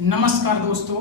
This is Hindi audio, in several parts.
नमस्कार दोस्तों,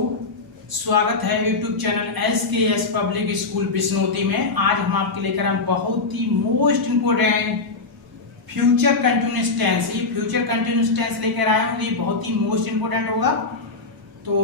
स्वागत है YouTube channel SKS public school Bisnoti में। आज हम आपके लेकर आए बहुत ही most important future continuous tense. ये फ्यूचर कंटिन्यूअस टेंस लेकर आए हैं, ये बहुत ही मोस्ट इम्पोर्टेंट होगा। तो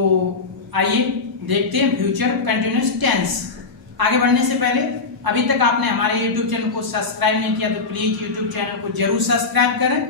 आइए देखते हैं फ्यूचर कंटिन्यूअस टेंस। आगे बढ़ने से पहले अभी तक आपने हमारे YouTube चैनल को सब्सक्राइब नहीं किया तो प्लीज YouTube चैनल को जरूर सब्सक्राइब करें,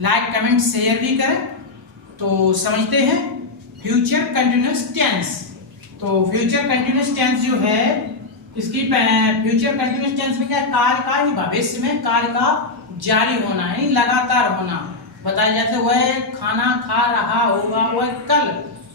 लाइक कमेंट शेयर भी करें। तो समझते हैं फ्यूचर कंटिन्यूअस टेंस। तो फ्यूचर कंटिन्यूअस टेंस जो है, इसकी फ्यूचर कंटिन्यूअस टेंस में क्या है, काल का ही भविष्य में काल का जारी होना है, लगातार होना। बताया जाता है वह खाना खा रहा होगा, वह कल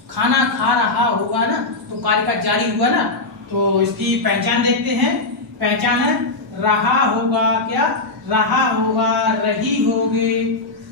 खाना खा रहा होगा ना, तो काल का जारी हुआ ना। तो इसकी पहचान देखते हैं। पहचान है रहा होगा, क्या रहा होगा, रही होगी,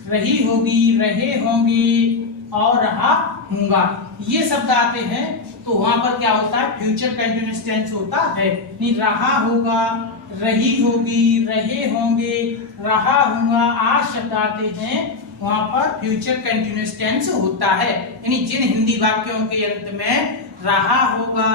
रही होगी, रहे होंगे और रहा होगा, ये शब्द आते हैं। तो वहां पर क्या होता है, फ्यूचर कंटिन्यूअस टेंस होता है। नहीं, रहा होगा, रही होगी, रहे होंगे, रहा होगा, आज शब्द आते हैं, वहां पर फ्यूचर कंटिन्यूअस टेंस होता है। यानी जिन हिंदी वाक्यों के अंत में रहा होगा,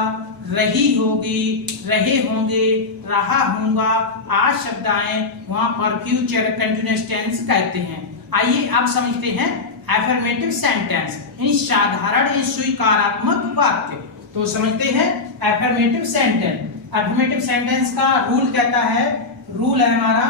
रही होगी, रहे होंगे, रहा होगा, आज शब्द आए, वहां पर फ्यूचर कंटिन्यूअस टेंस कहते हैं। आइए अब समझते हैं एफर्मेटिव सेंटेंस, यानी साधारण स्वीकारात्मक वाक्य। तो समझते हैं एफर्मेटिव सेंटेंस। एफर्मेटिव सेंटेंस का रूल कहता है, रूल है हमारा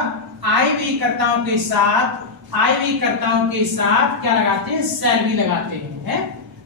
आई भी कर्ताओं के साथ, आई भी कर्ताओं के साथ क्या लगाते हैं, शैल भी लगाते हैं।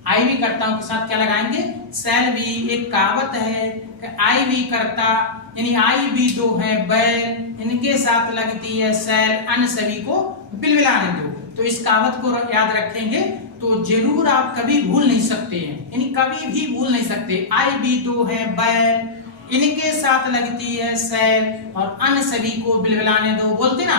आई भी कर्ताओं के साथ क्या लगाएंगे, शैल भी। एक कहावत है कि आई भी कर्ता यानी आई भी दो है बैल, इनके साथ लगती है शैल, अन्य सभी को बिलबिलाने दो। तो इस कहावत को याद रखेंगे तो जरूर आप कभी भूल नहीं सकते हैं, यानी कभी भी भूल नहीं सकते। आई भी दो है बैल, इनके साथ लगती है शैल और अन्य सभी को बिलबिलाने दो, बोलते ना।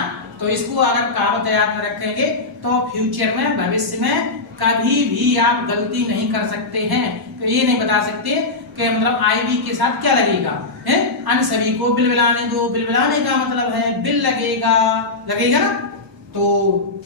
तो इसको अगर कहावत याद में रखेंगे तो फ्यूचर में, भविष्य में कभी भी आप गलती नहीं कर सकते हैं। तो ये नहीं बता सकते कि मतलब आई भी के साथ क्या लगेगा, है अन्य सभी को बिलबिलाने दो। बिलबिलाने का मतलब है बिल लगेगा, लगेगा ना। तो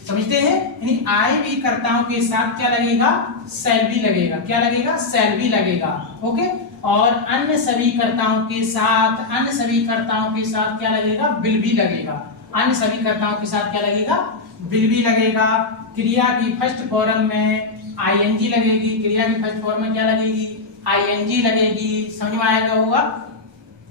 समझते हैं, यानी आई भी कर्ताओं के साथ क्या लगेगा, शैल भी लगेगा। क्या लगेगा, शैल भी लगेगा। ओके। और अन्य सभी कर्ताओं के साथ, अन्य सभी कर्ताओं के साथ क्या लगेगा, बिल भी लगेगा। अन्य सभी कर्ताओं के साथ क्या लगेगा, बिल भी लगेगा। क्रिया की फर्स्ट फॉर्म में आईएनजी लगेगी। क्रिया की फर्स्ट फॉर्म में क्या लगेगी, आईएनजी लगेगी। समझ में आएगा होगा,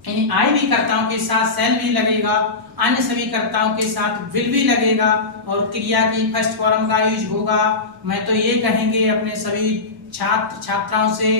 यानी आई भी कर्ताओं के साथ शैल भी लगेगा, अन्य सभी कर्ताओं के साथ विल भी लगेगा और क्रिया की फर्स्ट फॉर्म का यूज होगा। मैं तो ये कहेंगे अपने सभी छात्र छात्राओं से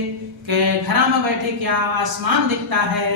कि घर में बैठे क्या आसमान दिखता है,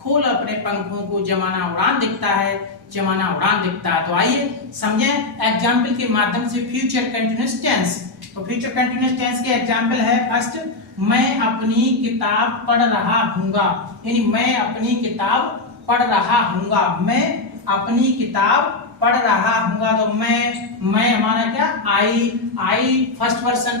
खोल अपने पंखों को, जमाना उड़ान दिखता है, जमाना उड़ान दिखता है। तो आइए समझें एग्जाम्पल के माध्यम से फ्यूचर कंटिन्यूअस टेंस। तो फ्यूचर कंटिन्यूअस टेंस के एग्जाम्पल है, फर्स्ट मैं अपनी किताब पढ़ रहा हूँगा, यानी मैं अपनी किताब पढ़ रहा हूँगा, मैं अपनी किताब पढ़ रहा हूँगा। तो मैं हमारा क्या, आई फर्स्ट पर्सन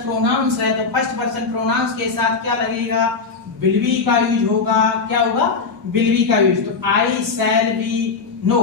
प्रोनाउंस है, तो फर्स्ट पर्सन प्रोनाउंस के साथ क्या लगेगा, विल बी का यूज होगा। क्या होगा, विल बी का यूज। तो आई शैल बी, नो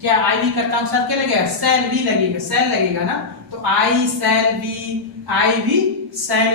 क्या आई भी करता हूं, साथ क्या लगेगा, शैल बी लगेगा, शैल लगेगा ना। तो I shall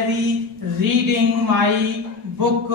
be reading my book.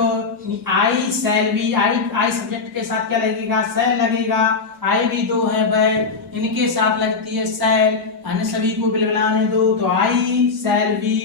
I shall be, I subject के साथ क्या लगेगा, शैल लगेगा। आई भी दो है बैल, इनके साथ लगती है शैल, अन्य सभी को बिलबिलाने दो। तो I shall be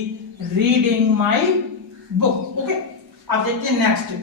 reading my book. Okay. अब देखते हैं नेक्स्ट।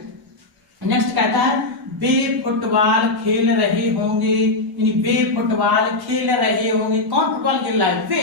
नेक्स्ट कहता है वे फुटबॉल खेल रहे होंगे, यानी वे फुटबॉल खेल रहे होंगे। कौन फुटबॉल खेल रहा है, वे,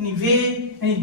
यानी वे, यानी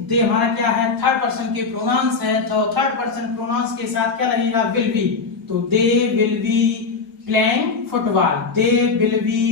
दे हमारा क्या है, थर्ड पर्सन के प्रोनाउंस है। तो थर्ड पर्सन प्रोनाउंस के साथ क्या लगेगा, विल बी। तो they will be playing football, they will be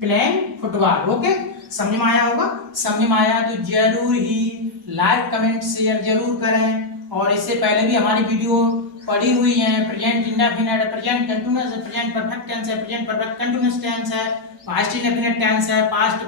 playing football. Okay, समझ में आया होगा। समझ में आया तो जरूर ही लाइक कमेंट शेयर जरूर करें। और इससे पहले भी हमारी वीडियो पढ़ी हुई है, present indefinite, present continuous, present perfect tense है, प्रेजेंट परफेक्ट कंटीन्यूअस टेंस है, पास्ट इंडेफिनिट टेंस है, पास्ट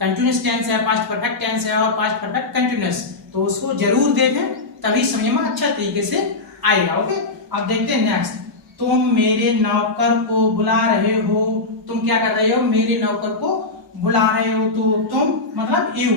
कंटीन्यूअस टेंस है, पास्ट परफेक्ट टेंस है और पास्ट परफेक्ट कंटीन्यूअस। तो उसको जरूर देखें, तभी समझ में अच्छा तरीके से आएगा। ओके। अब देखते हैं नेक्स्ट। तुम मेरे नौकर को बुला रहे हो, तुम क्या कर रहे हो, मेरे नौकर को बुला रहे हो। तो तुम मतलब यू,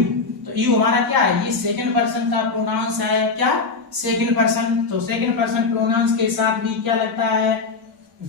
तो यू हमारा क्या है, ये सेकंड पर्सन का प्रोनाउंस है, क्या सेकंड पर्सन, तो सेकंड पर्सन प्रोनाउंस के साथ भी क्या लगता है,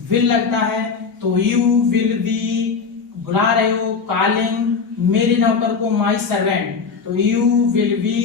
विल लगता है। तो यू विल बी बुला रहे हो, कॉलिंग मेरे नौकर को माय सर्वेंट, तो you will be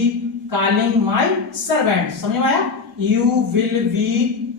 calling my servant, समझ में आया, you will be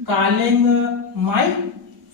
calling my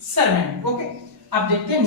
servant. Okay, अब देखते हैं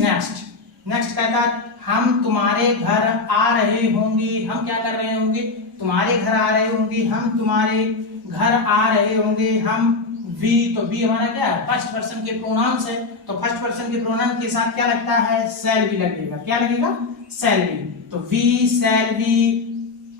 नेक्स्ट कहता है हम तुम्हारे घर आ रहे होंगे, हम क्या कर रहे होंगे, तुम्हारे घर आ रहे होंगे, हम तुम्हारे घर आ रहे होंगे, हम वी, तो वी हमारा क्या है, फर्स्ट पर्सन के प्रोनाउंस है, तो फर्स्ट पर्सन के प्रोनाउन के साथ क्या लगता है, शैल बी लगेगा, क्या लगेगा, शैल बी, तो we shall be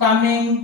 coming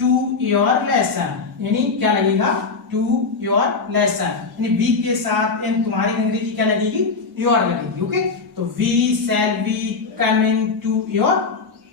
to your lesson, यानी क्या लगेगा, टू योर लेसन, यानी बी के साथ इन तुम्हारी अंग्रेजी क्या लगेगी, योर लगेगी। ओके, तो we shall be coming to your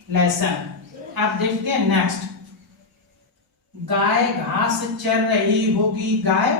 lesson. अब देखते हैं नेक्स्ट, गाय घास चर रही होगी, गाय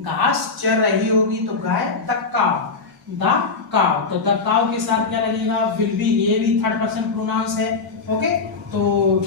घास चर रही होगी, तो गाय द काव, तो द काव के साथ क्या लगेगा, विल बी, ये भी थर्ड पर्सन प्रोनाउंस है। ओके, तो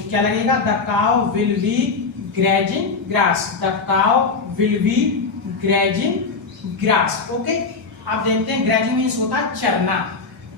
क्या लगेगा, the cow will be grazing grass, the cow will be grazing grass. Okay, अब देखते हैं ग्रेजिंग मीन्स होता है चरना,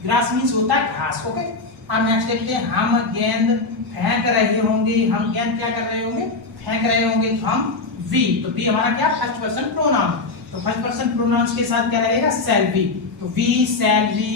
ग्रास मीन्स होता है घास। ओके, अब नेक्स्ट देखते हैं हम गेंद फेंक रहे होंगे, हम गेंद क्या कर रहे होंगे, फेंक रहे होंगे, तो हम वी, तो वी हमारा क्या, फर्स्ट पर्सन प्रोनाउन, तो फर्स्ट पर्सन प्रोनाउंस के साथ क्या लगेगा, शैल बी, तो we shall be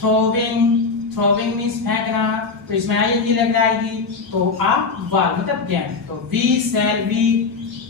throwing means फेंकना, तो इसमें आईएनजी लग जाएगी, तो आ बॉल मतलब गेंद, तो we shall be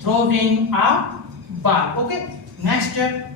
throwing a ball. Okay, next